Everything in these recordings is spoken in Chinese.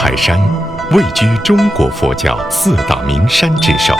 台山位居中国佛教4大名山之首，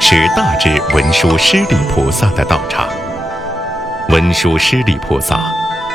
是大智文殊师利菩萨的道场。文殊师利菩萨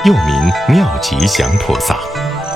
又名妙吉祥菩萨，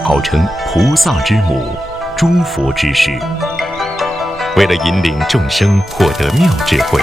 号称菩萨之母、诸佛之师。为了引领众生获得妙智慧、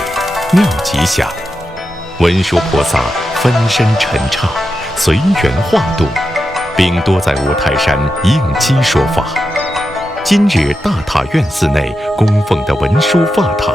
妙吉祥，文殊菩萨分身陈刹，随缘化度，并多在五台山应机说法。今日大塔院寺内供奉的文殊法塔，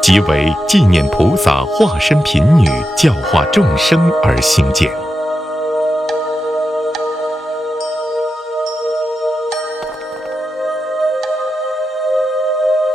即为纪念菩萨化身贫女教化众生而兴建。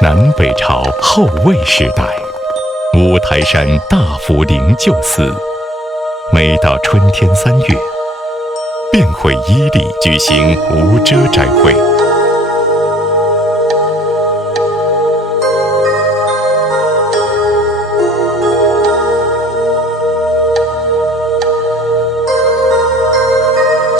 南北朝后魏时代，五台山大福灵鹫寺，每到春天3月，便会依例举行无遮斋会。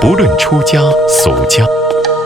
不论出家俗家，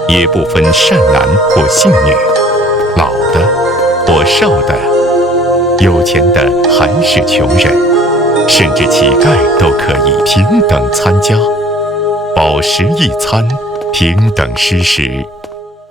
也不分善男或信女，老的或少的，有钱的还是穷人，甚至乞丐都可以平等参加，饱食一餐，平等施食，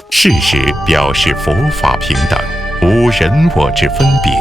事实表示佛法平等，无人我之分别。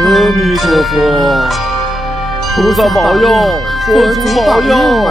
阿弥陀佛，菩萨保佑，佛祖保佑啊！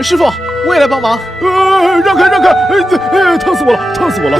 师傅，我也来帮忙。让开，烫死我了，烫死我了！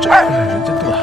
这人真多啊！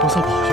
菩萨保佑！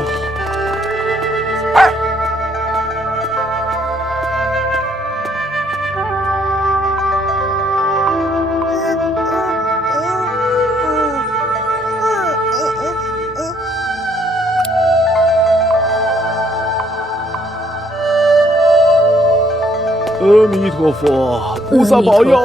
阿弥陀佛，菩萨保佑，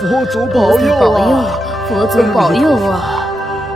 佛祖保佑啊！佛祖保佑啊！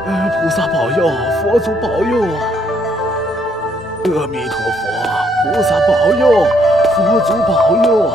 菩萨保佑，佛祖保佑啊！阿弥陀佛，菩萨保佑，佛祖保佑啊！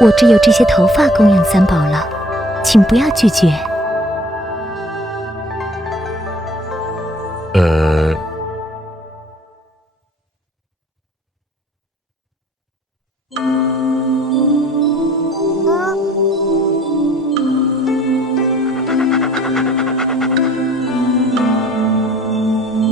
我只有这些头发供养三宝了，请不要拒绝。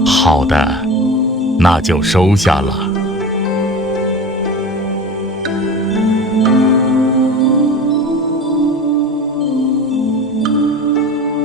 好的，那就收下了。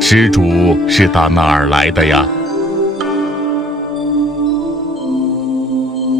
施主是打哪儿来的呀？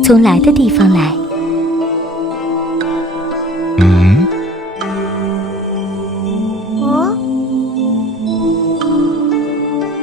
从来的地方来。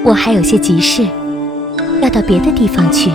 我还有些急事，要到别的地方去，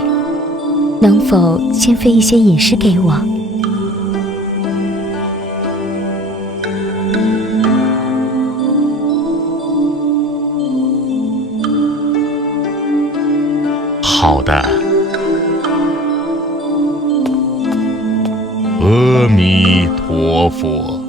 能否先分一些饮食给我？好的。阿弥陀佛。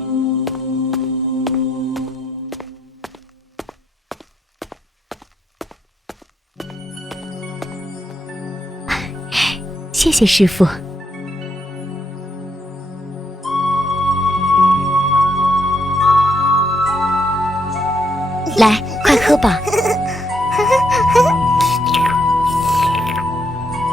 谢谢师父。来，快喝吧。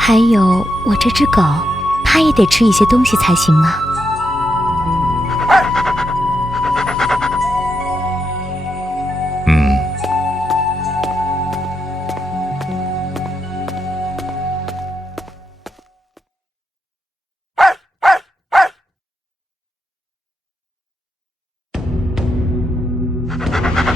还有我这只狗，它也得吃一些东西才行啊。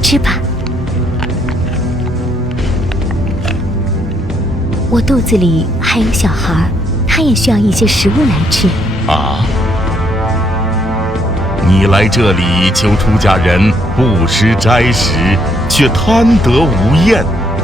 吃吧。我肚子里还有小孩，他也需要一些食物来吃。啊？你来这里求出家人布施斋食，却贪得无厌，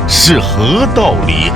是何道理？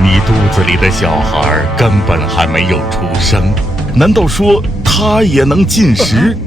你肚子里的小孩根本还没有出生，难道说他也能进食？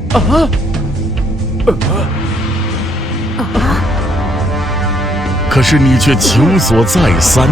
可是你却求索再三，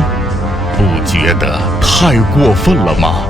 不觉得太过分了吗？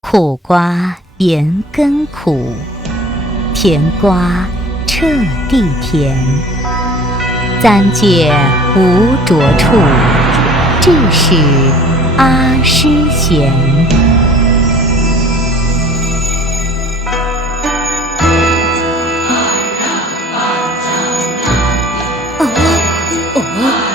苦瓜连根苦，甜瓜彻地甜。暂借无着处，致使阿诗贤。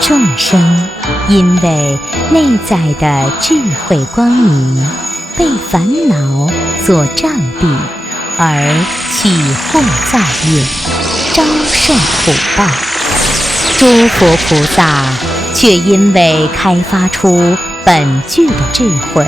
众生因为内在的智慧光明被烦恼所障蔽，而起惑造业，遭受苦报。诸佛菩萨却因为开发出本具的智慧，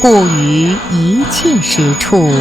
故于一切时处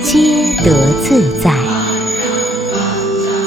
皆得自在。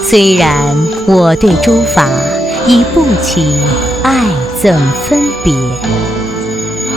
虽然我对诸法已不起爱憎分别，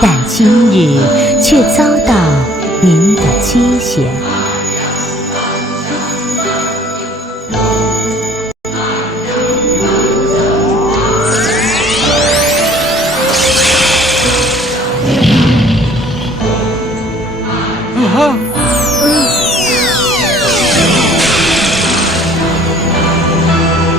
但今日却遭到您的讥嫌。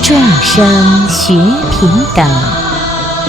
众生学平等，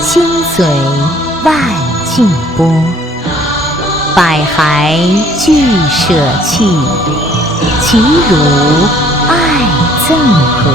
心随万境波。百骸俱舍弃，其如爱憎何？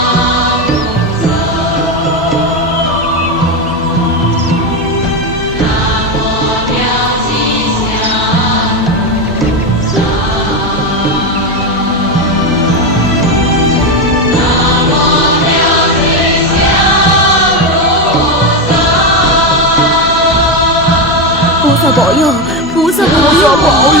保佑！菩萨保佑！保佑！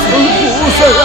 菩萨呀！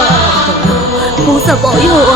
菩萨保佑啊！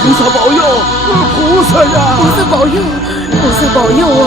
菩萨保佑！菩萨呀！菩萨保佑！菩萨保佑啊！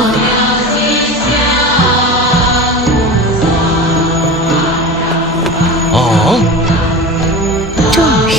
众生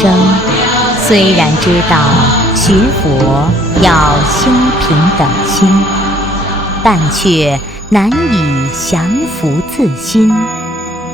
虽然知道学佛要修平等心，但却难以降服自心，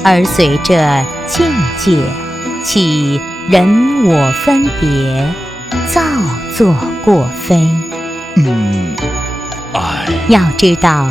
而随着境界起人我分别，造作过非。要知道，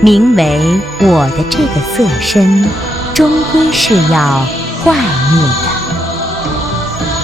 名为我的这个色身，终归是要坏灭的。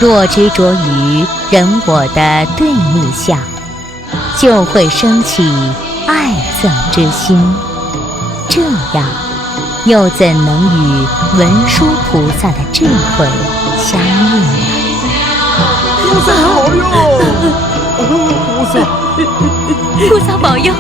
若执着于人我的对立相，就会生起爱憎之心，这样又怎能与文殊菩萨的智慧相应呢？菩萨保佑！菩萨，菩萨保佑！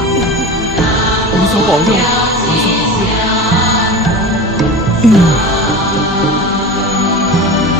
菩萨保佑！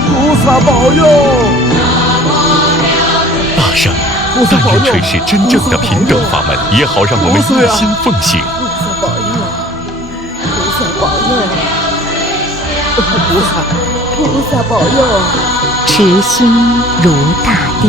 菩萨保佑！大圣，但愿垂示真正的平等法门，也好让我们一心奉行。菩萨保佑！菩萨保佑！菩萨保佑！持心如大地，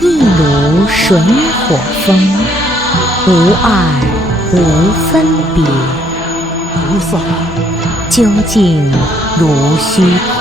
一炉水火风，无二无分别。菩萨，究竟如虚空。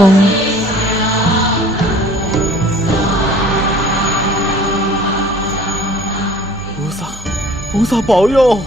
菩萨保佑！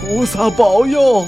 菩萨保佑！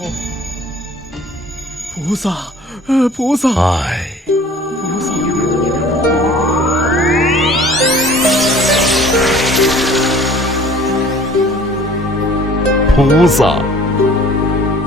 菩萨，菩萨！菩萨！菩萨，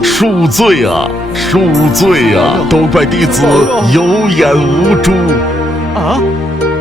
恕罪啊！恕罪啊！都怪弟子有眼无珠。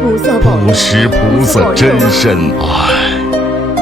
菩萨保佑！不识菩萨真身。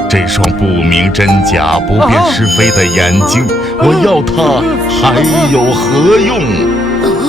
这双不明真假、不辨是非的眼睛，我要它还有何用？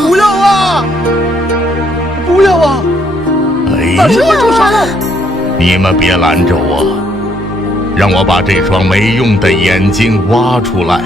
不要啊！不要啊！大师，快住手！你们别拦着我，让我把这双没用的眼睛挖出来。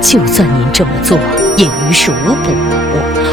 就算您这么做，也于事无补，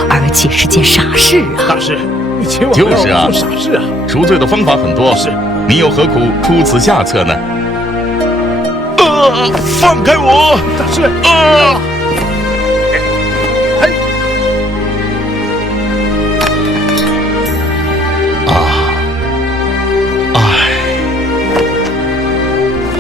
而且是件傻事啊！大师，你千万不要做傻事啊！赎罪的方法很多，你又何苦出此下策呢？放开我！大师，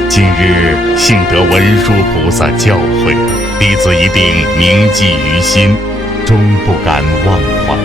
今日幸得文殊菩萨教诲，弟子一定铭记于心，终不敢忘怀。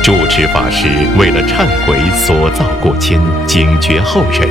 住持法师为了忏悔所造过愆，警觉后人，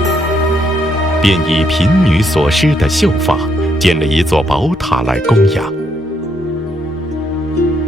便以贫女所施的秀发建了一座宝塔来供养。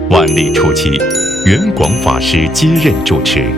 万历初期，圆广法师接任住持，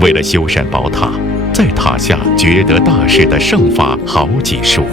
为了修缮宝塔，在塔下掘得大师的圣发好几束，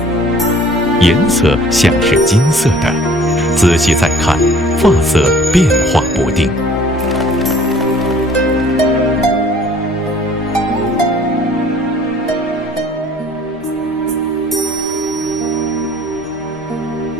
颜色像是金色的，仔细再看，发色变化不定。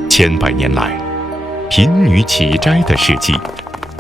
千百年来，贫女起斋的事迹，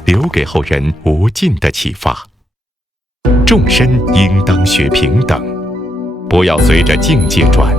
留给后人无尽的启发。众生应当学平等，不要随着境界转。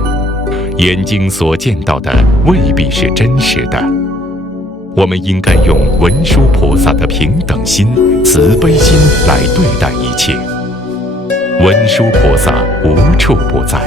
眼睛所见到的未必是真实的，我们应该用文殊菩萨的平等心、慈悲心来对待一切。文殊菩萨无处不在，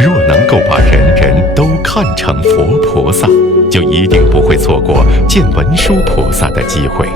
若能够把人人都看成佛菩萨，就一定不会错过见文殊菩萨的机会。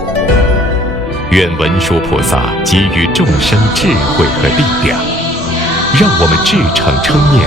愿文殊菩萨给予众生智慧和力量，让我们至诚称念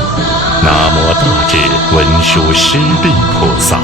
南无大智文殊师利菩萨。